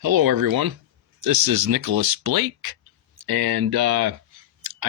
Hello, everyone. This is Nicholas Blake, and I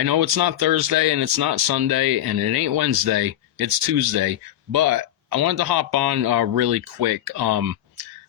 know it's not Thursday and it's not Sunday and it ain't Wednesday. It's Tuesday, but I wanted to hop on really quick,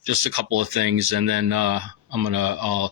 just a couple of things, and then I'm gonna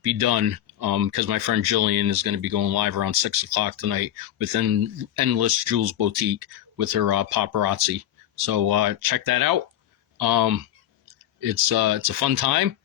be done because my friend Jillian is going to be going live around 6 o'clock tonight with Endless Jewels Boutique with her paparazzi. So check that out. Um, it's a fun time.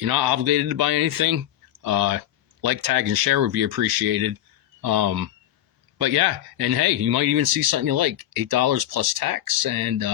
You're not obligated to buy anything. Like, tag, and share would be appreciated. But yeah, and hey, you might even see something you like. $8 plus tax and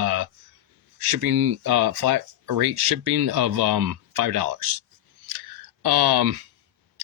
shipping, flat rate shipping of $5.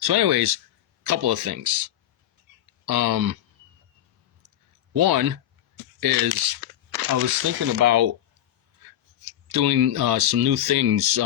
So, anyways, a couple of things. One is I was thinking about doing some new things.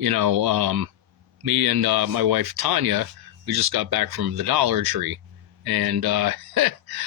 Me and my wife Tanya, we just got back from the Dollar Tree, and I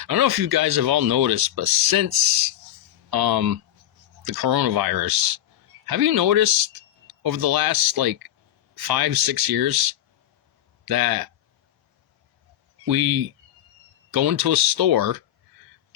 don't know if you guys have all noticed, but since the coronavirus, have you noticed over the last like 5-6 years that we go into a store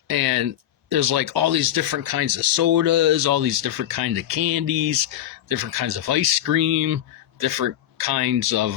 and there's like all these different kinds of sodas, all these different kinds of candies, different kinds of ice cream, different kinds of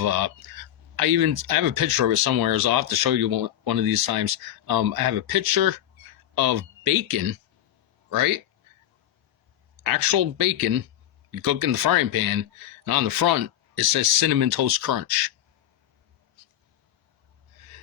I have a picture of it somewhere, so I'll have to show you one of these times. I have a picture of bacon, right? Actual bacon you cook in the frying pan, and on the front it says Cinnamon Toast Crunch.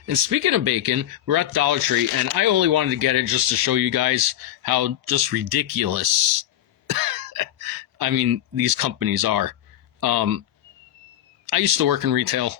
And speaking of bacon, we're at Dollar Tree, and I only wanted to get it just to show you guys how just ridiculous these companies are. I used to work in retail,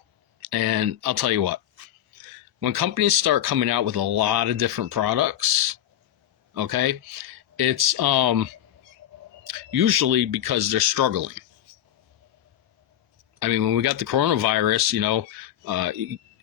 and I'll tell you what, when companies start coming out with a lot of different products, okay, it's usually because they're struggling. When we got the coronavirus,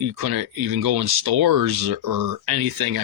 you couldn't even go in stores or anything.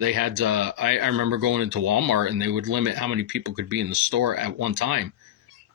They had I remember going into Walmart, and they would limit how many people could be in the store at one time.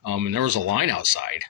And there was a line outside,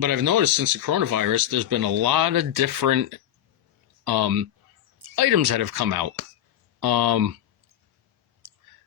but I've noticed since the coronavirus, there's been a lot of different items that have come out.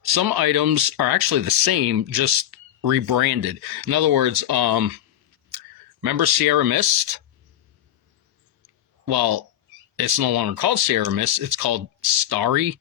Some items are actually the same, just rebranded. In other words, remember Sierra Mist? Well, it's no longer called Sierra Mist. It's called Starry.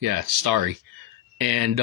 Yeah, Starry. And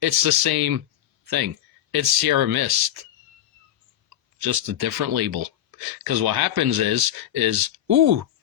it's the same thing. It's Sierra Mist, just a different label. Because what happens is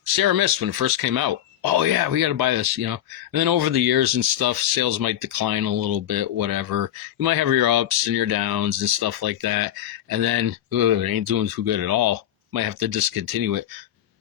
Sierra Mist, when it first came out, oh yeah, we got to buy this, And then over the years and stuff, sales might decline a little bit, whatever. You might have your ups and your downs and stuff like that. And then, it ain't doing too good at all. Might have to discontinue it.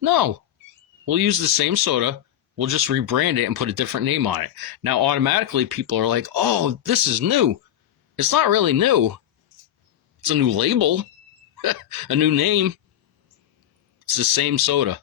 No, we'll use the same soda. We'll just rebrand it and put a different name on it. Now, automatically, people are like, oh, this is new. It's not really new. It's a new label, a new name. It's the same soda.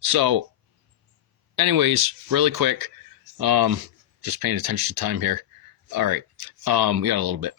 So, anyways, really quick, just paying attention to time here. All right, we got a little bit.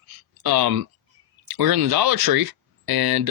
We're in the Dollar Tree, and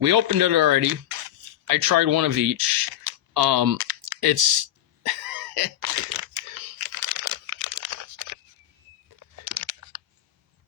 we opened it already. I tried one of each. It's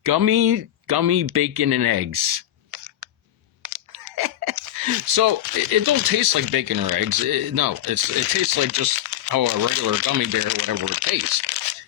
gummy bacon and eggs. So it don't taste like bacon or eggs. It tastes like just how a regular gummy bear or whatever would taste.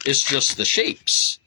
It's just the shapes.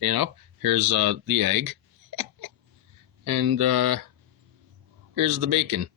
Here's the egg, and here's the bacon.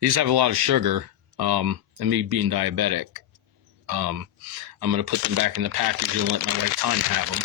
These have a lot of sugar, and me being diabetic, I'm going to put them back in the package and let my wife Tanya have them.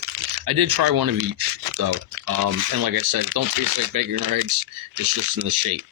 I did try one of each, though, and like I said, it don't taste like bacon or eggs. It's just in the shape.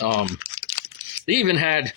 They even had,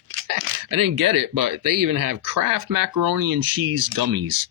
I didn't get it, but they even have Kraft macaroni and cheese gummies.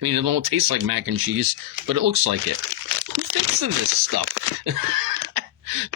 It don't taste like mac and cheese, but it looks like it. Who thinks of this stuff?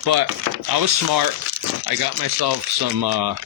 But I was smart. I got myself some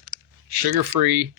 sugar-free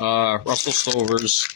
Russell Stovers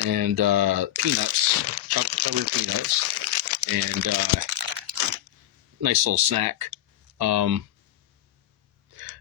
and peanuts, chocolate-covered peanuts, and nice little snack. Um,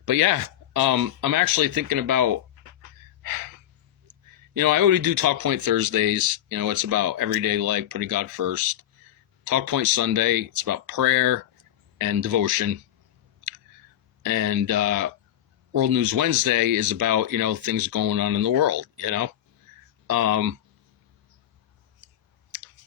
but yeah, I'm actually thinking about, I already do Talk Point Thursdays. It's about everyday life, putting God first. Talk Point Sunday, it's about prayer and devotion. And World News Wednesday is about, things going on in the world, Um,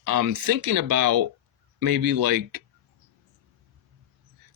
I'm thinking about maybe like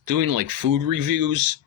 doing like food reviews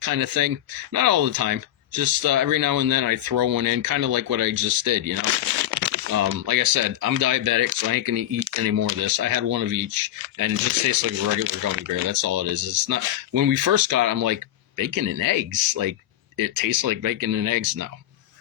kind of thing. Not all the time. Just every now and then I throw one in, kind of like what I just did, Like I said, I'm diabetic, so I ain't going to eat any more of this. I had one of each, and it just tastes like a regular gummy bear. That's all it is. It's not. When we first got it, I'm like, bacon and eggs? Like, it tastes like bacon and eggs? No,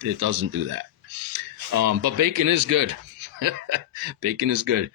it doesn't do that. But bacon is good. Bacon is good.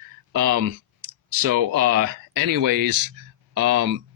Anyways,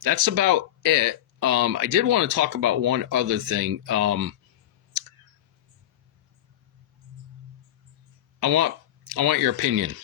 that's about it. I did want to talk about one other thing. I want your opinion,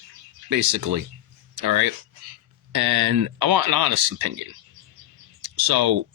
basically. All right, and I want an honest opinion. So,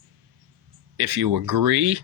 if you agree,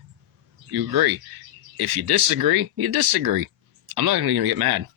you agree. If you disagree, you disagree. I'm not going to get mad.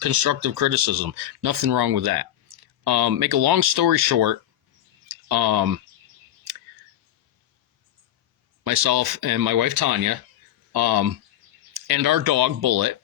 Constructive criticism, nothing wrong with that. Make a long story short. Myself and my wife Tanya, and our dog Bullet,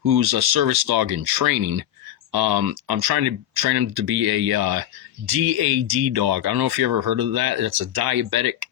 who's a service dog in training. I'm trying to train him to be a DAD dog. I don't know if you ever heard of that. It's a diabetic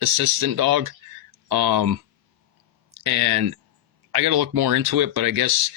assistant dog. And I got to look more into it, but I guess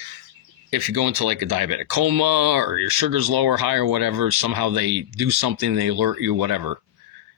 if you go into like a diabetic coma or your sugar's low or high or whatever, somehow they do something, they alert you, whatever.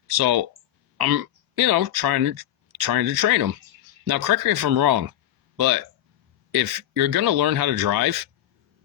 So I'm, trying to train them. Now, correct me if I'm wrong, but if you're going to learn how to drive,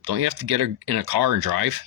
don't you have to get in a car and drive?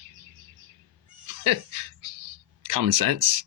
Common sense.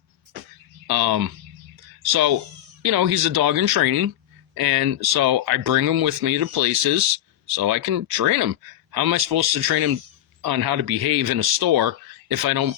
So, he's a dog in training, and so I bring him with me to places so I can train him. How am I supposed to train him on how to behave in a store if I don't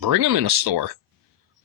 bring him in a store?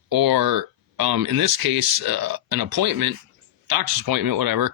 Or in this case, an appointment, doctor's appointment, whatever.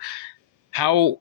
How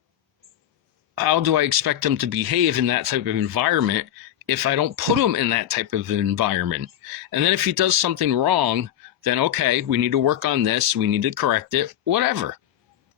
do I expect him to behave in that type of environment if I don't put him in that type of environment? And then if he does something wrong, then okay, we need to work on this. We need to correct it, whatever,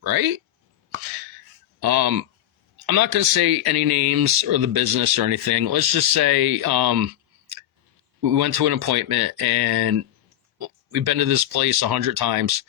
right? I'm not going to say any names or the business or anything. Let's just say we went to an appointment and we've been to this place 100 times,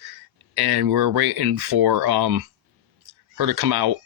and we're waiting for her to come out.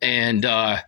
And while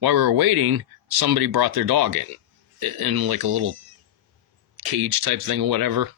we were waiting, somebody brought their dog in like a little cage type thing or whatever.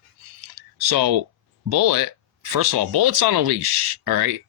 So Bullet, first of all, Bullet's on a leash, all right?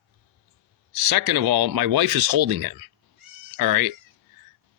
Second of all, my wife is holding him, all right?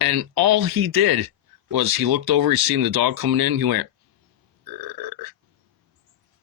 And all he did was he looked over, he seen the dog coming in, he went, "Rrr."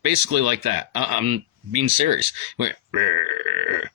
Basically like that. I'm being serious. He went, "Rrr."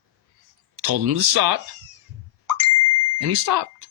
Told him to stop, and he stopped.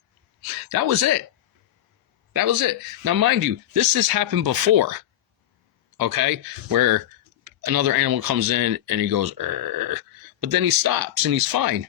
That was it. That was it. Now, mind you, this has happened before, okay, where another animal comes in and he goes, "Rrr," but then he stops and he's fine.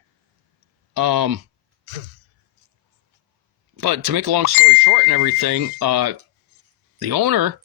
But to make a long story short and everything, the owner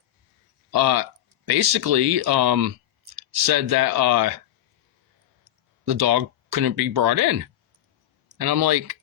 basically said that the dog couldn't be brought in. And I'm like,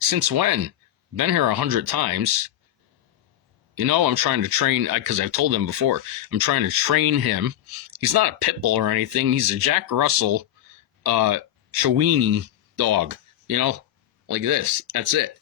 since when? Been here 100 times. I'm trying to train, because I've told him before, I'm trying to train him. He's not a pit bull or anything. He's a Jack Russell Chiweenie dog, like this. That's it.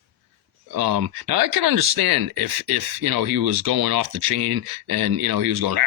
Now I can understand if he was going off the chain and he was going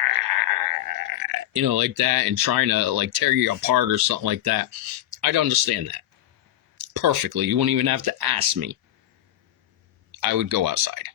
like that and trying to like tear you apart or something like that. I'd understand that perfectly. You wouldn't even have to ask me. I would go outside.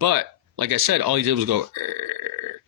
But like I said, all he did was go. "Arr."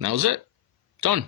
That was it. Done.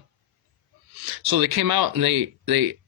So they came out and they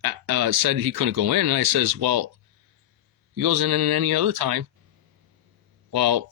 said he couldn't go in, and I says, well, he goes in any other time. Well,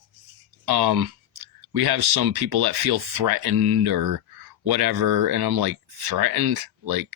we have some people that feel threatened or whatever, and I'm like, threatened, like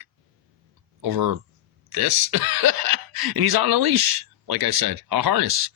over this, and he's on a leash, like I said, a harness,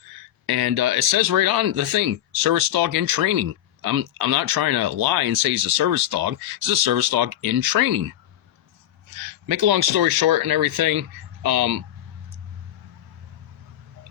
and it says right on the thing, service dog in training. I'm not trying to lie and say he's a service dog. He's a service dog in training. Make a long story short and everything,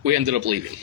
we ended up leaving.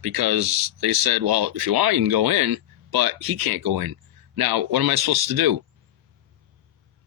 Because they said, well, if you want, you can go in, but he can't go in. Now, what am I supposed to do?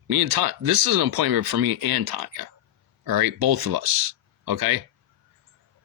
Me and Tanya, this is an appointment for me and Tanya. All right, both of us. Okay?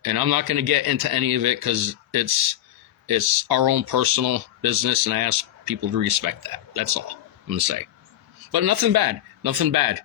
And I'm not going to get into any of it because it's our own personal business, and I ask people to respect that. That's all I'm going to say. But nothing bad. Nothing bad.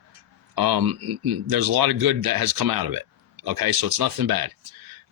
There's a lot of good that has come out of it. Okay, so it's nothing bad.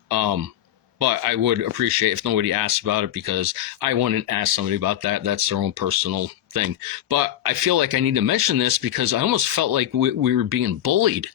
But I would appreciate if nobody asked about it, because I wouldn't ask somebody about that. That's their own personal thing. But I feel like I need to mention this because I almost felt like we were being bullied.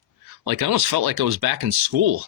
Like I almost felt like I was back in school.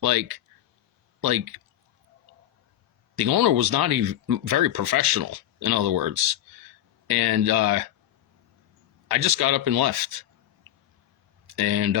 Like the owner was not even very professional, in other words. And I just got up and left. And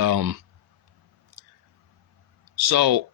so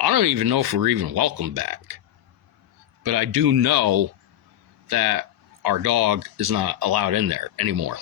I don't even know if we're even welcome back. But I do know that our dog is not allowed in there anymore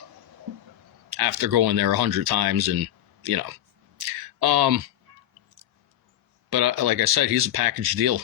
after going there 100 times, and you know. But like I said, he's a package deal.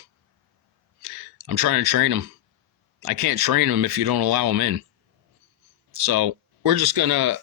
I'm trying to train him. I can't train him if you don't allow him in. So we're just going to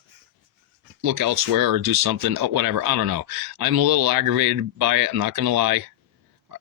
look elsewhere or do something, whatever. I don't know. I'm a little aggravated by it. I'm not going to lie.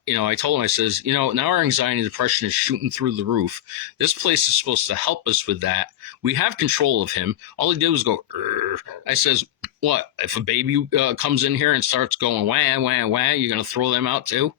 You know, I told him, I says, you know, now our anxiety and depression is shooting through the roof. This place is supposed to help us with that. We have control of him. All he did was go, "Urgh." I says, what, if a baby comes in here and starts going wah, wah, wah, you're going to throw them out too?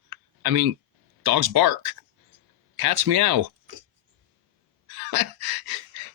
I mean, dogs bark. Cats meow.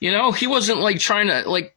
You know, he wasn't like trying to like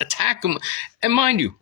attack him. And mind you,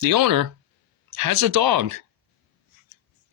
the owner has a dog.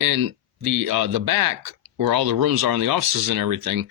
And the back where all the rooms are in the offices and everything,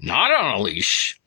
not on a leash,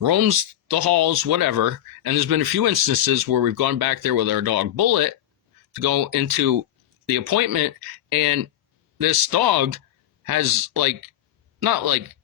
roams the halls, whatever. And there's been a few instances where we've gone back there with our dog Bullet to go into the appointment, and this dog has like, not like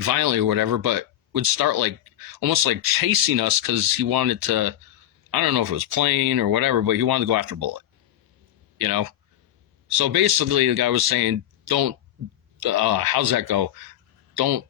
violently or whatever, but would start like almost like chasing us because he wanted to, I don't know if it was playing or whatever, but he wanted to go after Bullet, you know. So basically, the guy was saying, "Don't." How's that go? Don't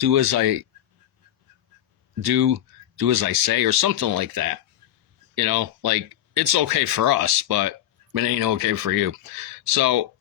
do as I do. Do as I say, or something like that. You know, like it's okay for us, but it ain't okay for you. So,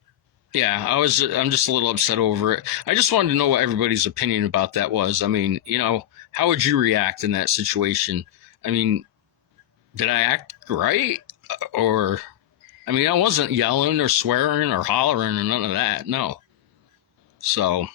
yeah, I'm just a little upset over it. I just wanted to know what everybody's opinion about that was. I mean, you know, how would you react in that situation? I mean, did I act right, or? I mean, I wasn't yelling or swearing or hollering or none of that. No. So,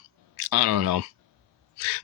I don't know.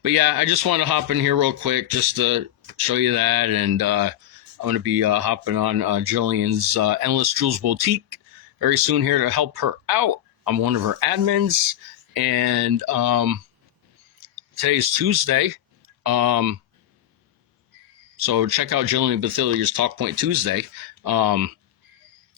But yeah, I just wanted to hop in here real quick just to show you that. And I'm going to be hopping on Jillian's Endless Jewels Boutique very soon here to help her out. I'm one of her admins. And today's Tuesday. So check out Jillian Bethelia's Talk Point Tuesday.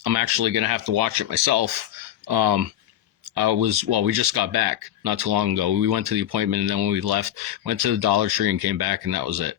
I'm actually going to have to watch it myself. We just got back not too long ago. We went to the appointment, and then when we left, went to the Dollar Tree and came back, and that was it.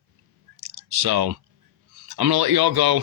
So I'm going to let you all go.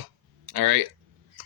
All right.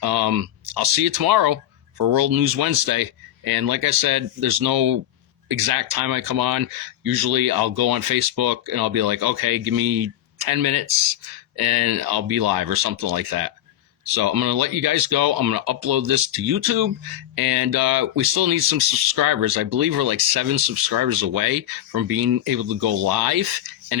I'll see you tomorrow for World News Wednesday. And like I said, there's no exact time I come on. Usually I'll go on Facebook and I'll be like, okay, give me 10 minutes and I'll be live or something like that. So I'm going to let you guys go. I'm going to upload this to YouTube, and we still need some subscribers. I believe we're like 7 subscribers away from being able to go live, and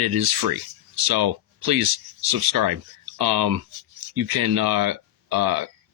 it is free. So please subscribe. You can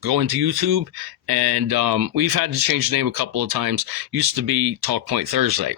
go into YouTube, and we've had to change the name a couple of times. Used to be Talk Point Thursday.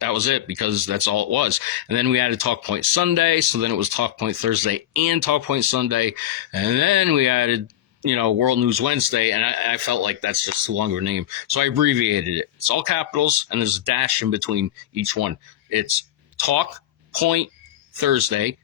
That was it, because that's all it was. And then we added Talk Point Sunday, so then it was Talk Point Thursday and Talk Point Sunday. And then we added, World News Wednesday, and I felt like that's just too long of a name. So I abbreviated it. It's all capitals, and there's a dash in between each one. It's Talk Point Thursday,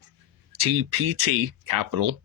TPT, capital,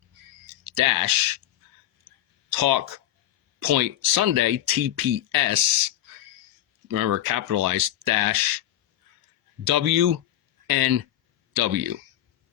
dash, Talk Point Sunday, TPS, remember capitalized, dash, WNW, and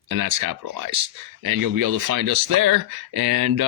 that's capitalized. And you'll be able to find us there. And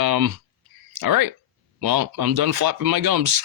all right, well, I'm done flapping my gums.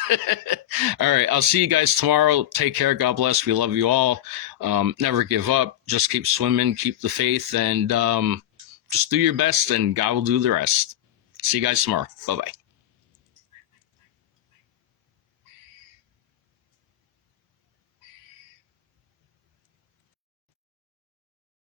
All right, I'll see you guys tomorrow. Take care. God bless. We love you all. Never give up. Just keep swimming, keep the faith, and just do your best, and God will do the rest. See you guys tomorrow. Bye-bye.